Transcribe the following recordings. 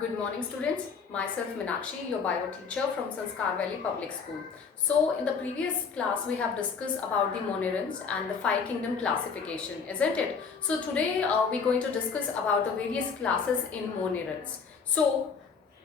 Good morning students, myself Meenakshi, your bio teacher from Sanskar Valley Public School. So in the previous class we have discussed about the monerans and the five kingdom classification, isn't it? So today we're going to discuss about the various classes in monerans. So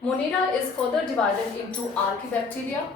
Monera is further divided into archaebacteria,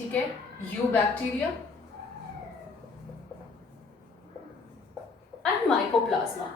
okay, eubacteria and mycoplasma.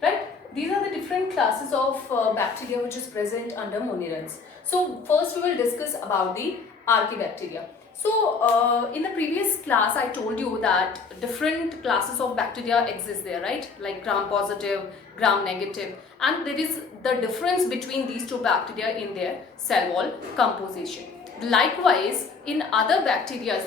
Right? These are the different classes of bacteria which is present under monerans. So first we will discuss about the archaebacteria. So in the previous class I told you that different classes of bacteria exist there, right? Like gram positive, gram negative, and there is the difference between these two bacteria in their cell wall composition. Likewise, in other bacteria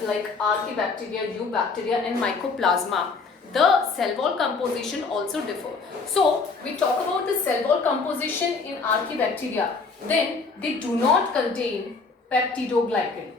like archaebacteria, eubacteria and mycoplasma, the cell wall composition also differ. So we talk about the cell wall composition in archaebacteria, then they do not contain peptidoglycan,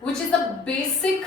which is the basic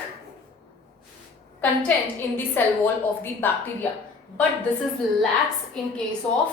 content in the cell wall of the bacteria, but this is lacks in case of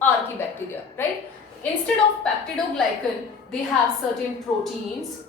archaebacteria, right? Instead of peptidoglycan, they have certain proteins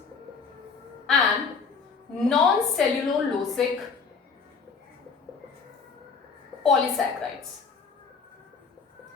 and non-cellulosic polysaccharides.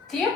Clear?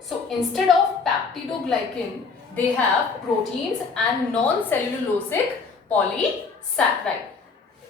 So instead of peptidoglycan, they have proteins and non-cellulosic polysaccharide.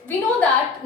We know that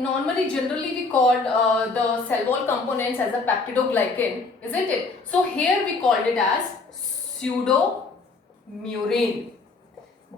generally we called the cell wall components as a peptidoglycan, isn't it? So here we called it as pseudomurine.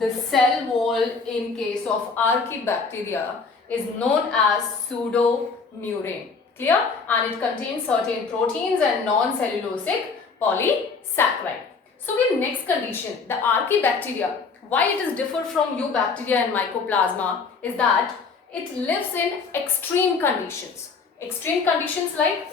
The cell wall in case of archaebacteria is known as pseudomurine. Clear? And it contains certain proteins and non-cellulosic polysaccharide. So in next condition, the archaebacteria, why it is different from eubacteria and mycoplasma is that it lives in extreme conditions. Extreme conditions like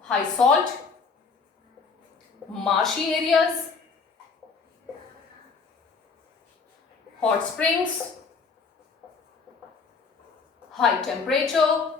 high salt, marshy areas, hot springs, high temperature,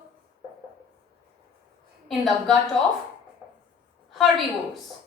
in the gut of herbivores,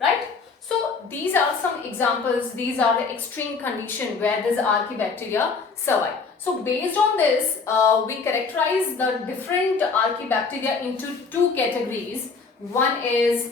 right? So these are some examples, these are the extreme condition where this archaebacteria survive. So based on this, we characterize the different archaebacteria into two categories. One is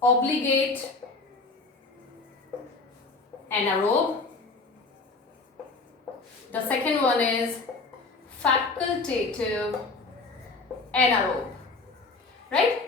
obligate anaerobe. The second one is facultative anaerobe, right?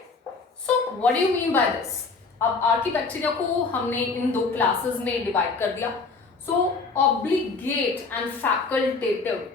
So what do you mean by this? अब archaebacteria को हमने इन दो classes में divide कर दिया. So obligate and facultative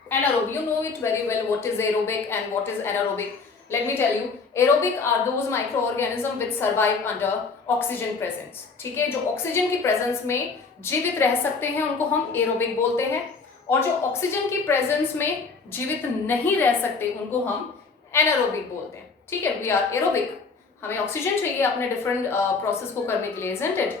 anaerobe, you know it very well what is aerobic and what is anaerobic. Let me tell you, aerobic are those microorganisms which survive under oxygen presence. ठीक है, जो oxygen की presence में जीवित रह सकते हैं उनको हम एरोबिक बोलते हैं, और जो ऑक्सीजन की प्रेजेंस में जीवित नहीं रह सकते उनको हम एनारोबिक बोलते हैं. ठीक है, वी आर एरोबिक, हमें ऑक्सीजन चाहिए अपने डिफरेंट प्रोसेस को करने के लिए, isn't it?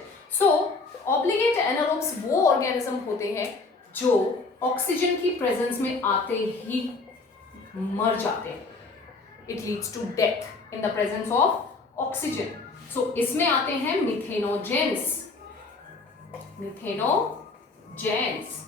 So obligate anaerobes वो ऑर्गेनिज्म होते हैं जो ऑक्सीजन की प्रेजेंस में आते ही मर जाते हैं. It leads to death in the presence of oxygen. So इसमें आते हैं मिथेनोजेंस. मिथेनोजेंस,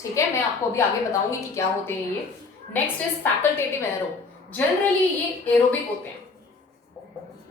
ठीक है, मैं आपको अभी आगे बताऊंगी कि क्या होते हैं ये. Next is facultative anaerobe. Generally ये एरोबिक होते हैं,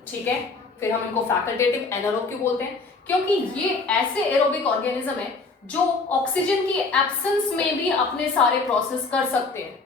ठीक है. फिर हम इनको फैकल्टेटिव एनारोब क्यों बोलते हैं? क्योंकि ये ऐसे एरोबिक ऑर्गेनिज्म है जो ऑक्सीजन की एब्सेंस में भी अपने सारे प्रोसेस कर सकते हैं.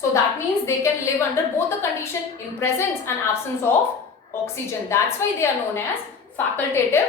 So that means they can live under both the condition, in presence and absence of oxygen. That's why they are known as facultative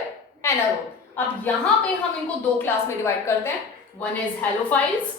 anaerobe. अब यहां पे हम इनको दो क्लास में डिवाइड करते हैं. One is halophiles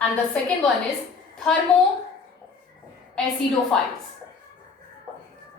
and the second one is thermoacidophiles.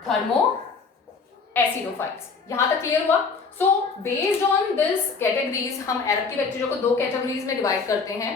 Thermoacidophiles. यहां तक क्लियर हुआ? So based on this categories हम आर्कीबैक्टीरिया को दो कैटेगरीज में डिवाइड करते हैं.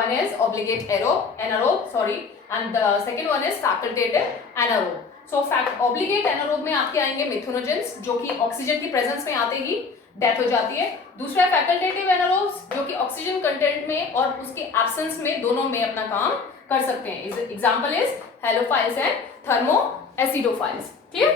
One is obligate anaerobe, and the second one is facultative anaerobe. So obligate anaerobe में आपके आएंगे मिथेनोजेंस जो कि ऑक्सीजन की प्रेजेंस में आते ही डेथ हो जाती है. दूसरा फैकल्टेटिव एनारोब्स जो कि ऑक्सीजन कंटेंट में और उसके एब्सेंस में दोनों में अपना काम कर सकते हैं. Example is halophiles and thermoacidophiles. Clear?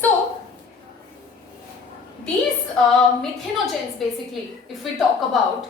So these methanogens basically, if we talk about,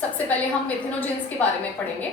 सबसे पहले हम मिथेनोजेंस के बारे में पढ़ेंगे.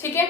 ठीक है,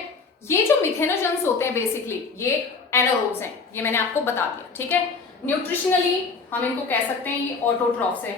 ये जो मिथेनोजेंस होते हैं बेसिकली ये एनारोब्स हैं, ये मैंने आपको बता दिया. ठीक है, न्यूट्रिशनली हम इनको कह सकते हैं ये ऑटोट्रॉफ्स है,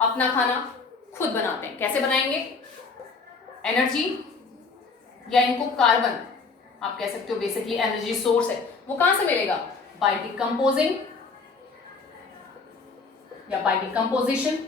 अपना खाना खुद बनाते हैं. कैसे बनाएंगे? एनर्जी या इनको कार्बन आप कह सकते हो बेसिकली एनर्जी सोर्स है, वो कहां से मिलेगा? बाय डिकम्पोजिंग या by decomposition.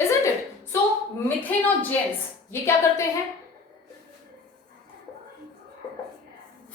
Isn't it? So methanogens ये क्या करते हैं?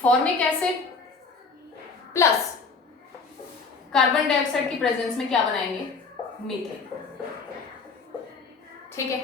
Formic acid plus carbon dioxide की प्रेजेंस में क्या बनाएंगे? मीथेन. ठीक है,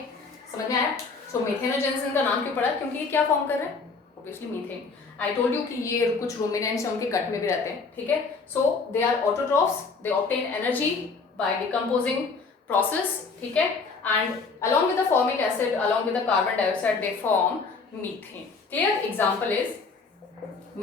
समझ में आया? सो मिथेनोजेंस इनका नाम क्यों पड़ा? क्योंकि ये क्या फॉर्म कर रहे हैं? Obviously methane. I told you कि ये कुछ रूमिनेंट्स हैं, उनके गट में भी रहते हैं. ठीक है, so they are autotrophs, they obtain energy by decomposing process. ठीक है, and along with the formic acid, along with the carbon dioxide, they form methane. Clear? Example is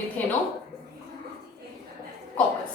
methanococcus.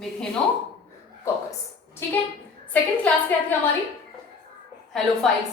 Methanococcus. ठीक है, सेकेंड क्लास क्या थी हमारी? Halophiles.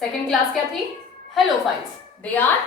Second class क्या थी? Halophiles. They are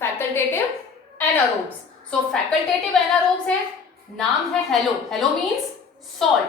facultative anaerobes. So facultative anaerobes है, नाम है halo. Halo means salt.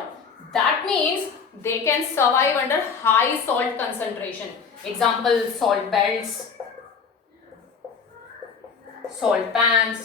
That means they can survive under high salt concentration. Example, salt belts, salt pans.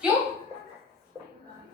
क्यों?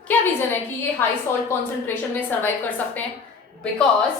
क्या रीजन है कि ये हाई सॉल्ट कॉन्सेंट्रेशन में सर्वाइव कर सकते हैं? बिकॉज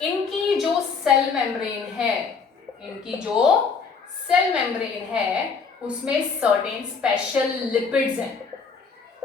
इनकी जो सेल मेम्ब्रेन है, इनकी जो सेल मेम्ब्रेन है उसमें सर्टेन स्पेशल लिपिड्स हैं.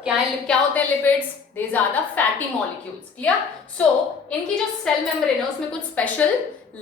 क्या होते हैं lipids? These are the fatty molecules. Clear? So इनकी जो सेल मेम्ब्रेन है उसमें कुछ स्पेशल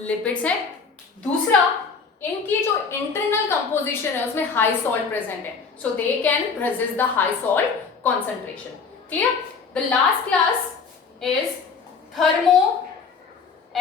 लिपिड्स हैं. दूसरा, इनकी जो इंटरनल कंपोजिशन है उसमें हाई सॉल्ट प्रेजेंट है, so they can resist the high salt concentration. Clear? The last class is thermo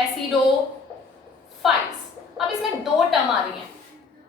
acidophiles. अब इसमें दो टर्म आ रही हैं.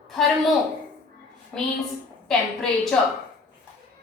Thermo means temperature,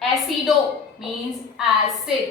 acido means acid.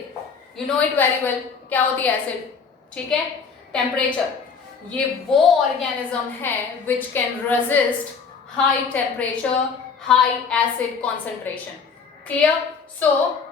You know it very well. क्या होती है एसिड? ठीक है, टेम्परेचर. ये वो ऑर्गेनिज्म है which can resist high temperature, high acid concentration. Clear? So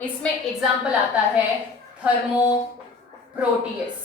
इसमें एग्जाम्पल आता है थर्मोप्रोटियस.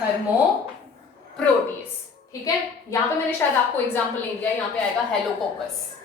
थर्मोप्रोटियस. ठीक है, यहां पे मैंने शायद आपको एग्जाम्पल नहीं दिया, यहां पे आएगा हेलोकोकस.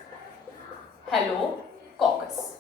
हेलोकोकस.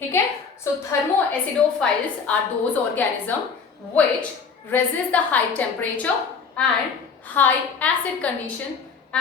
ठीक है, so thermoacidophiles are those organisms which resist the high temperature and high acid condition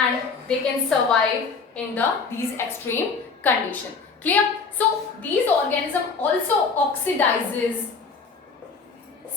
and they can survive in these extreme condition. Clear? So these organisms also oxidizes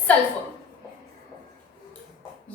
sulfur.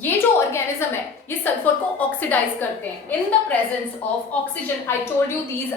ये जो ऑर्गेनिज्म है ये सल्फर को oxidise करते हैं in the presence of oxygen. I told you these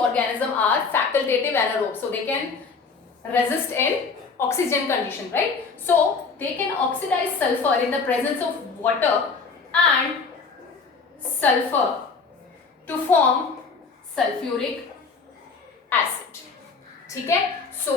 organisms are facultative anaerobes, so they can resist in oxygen condition, right? So they can oxidize sulfur in the presence of water and sulfur to form sulfuric acid. ठीक है, सो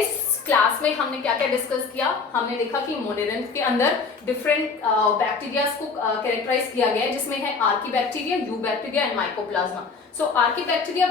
इस class में हमने क्या क्या discuss किया? हमने देखा कि मोनेरेंथ के अंदर डिफरेंट बैक्टीरियाज को कैरेक्टराइज किया गया है, जिसमें है Archie bacteria, you bacteria and mycoplasma. So archaebacteria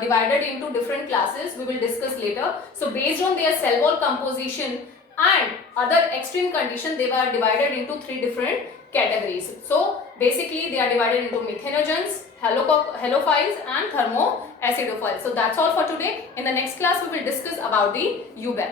divided into different classes. We will discuss later. So based on their cell wall composition and other extreme condition, they were divided into 3 different categories. So basically they are divided into methanogens, halophiles and thermoacidophiles. So that's all for today. In the next class we will discuss about the eubacteria.